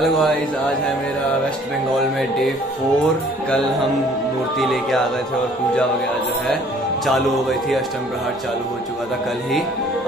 Hello guys, आज है मेरा वेस्ट बंगाल में डे 4। कल हम मूर्ति लेके आ गए थे और पूजा वगैरह जो है चालू हो गई थी। अष्टम प्रहर चालू हो चुका था कल ही।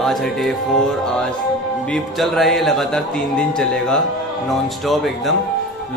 आज है डे 4। आज भी चल रहा है, लगातार 3 दिन चलेगा नॉन स्टॉप एकदम।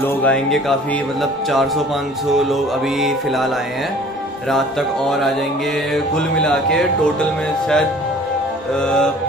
लोग आएंगे काफ़ी, मतलब 400-500 लोग अभी फ़िलहाल आए हैं। रात तक और आ जाएंगे। कुल मिला के टोटल में शायद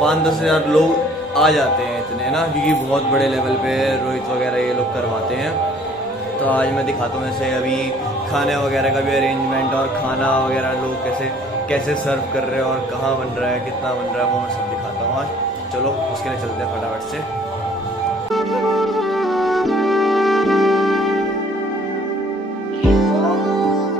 5-10 हज़ार लोग आ जाते हैं इतने ना, क्योंकि बहुत बड़े लेवल पे रोहित वगैरह ये लोग करवाते हैं। तो आज मैं दिखाता हूँ जैसे अभी खाने वगैरह का भी अरेंजमेंट और खाना वगैरह लोग कैसे सर्व कर रहे हैं और कहाँ बन रहा है, कितना बन रहा है, वो मैं सब दिखाता हूँ आज। चलो उसके लिए चलते हैं फटाफट से।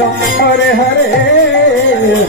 हरे हरे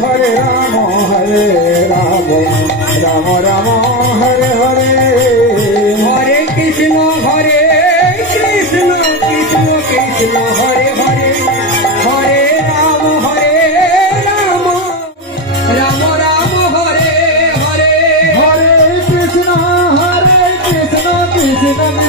हरे राम राम राम हरे हरे हरे कृष्ण कृष्ण कृष्ण हरे हरे हरे राम राम राम हरे हरे हरे कृष्ण कृष्ण कृष्ण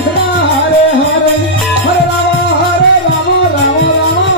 हरे हरे हरे राम राम राम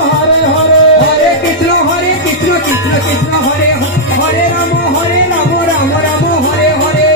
हरे हरे हरे कृष्ण कृष्ण कृष्ण हरे हरे राम राम राम हरे हरे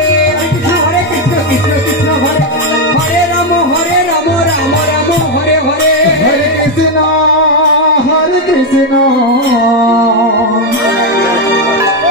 हरे कृष्ण कृष्ण कृष्ण हरे हरे राम राम राम हरे हरे हरे कृष्ण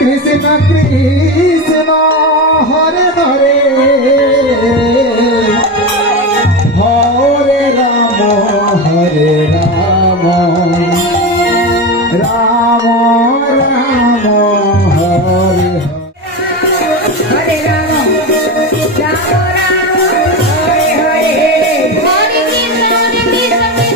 कृष्ण कृष्ण हरे हरे हरे राम राम राम हरे हरे राम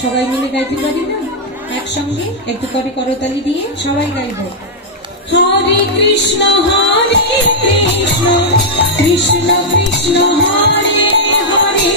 সবাই মিলে গাইতে পারি না একসঙ্গে একটু করে করতালি দিয়ে সবাই গাইব হরে কৃষ্ণ কৃষ্ণ কৃষ্ণ হরে হরে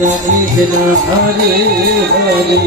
কৃষ্ণ হরে হরে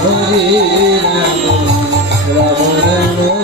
হরে রাম রাম রাম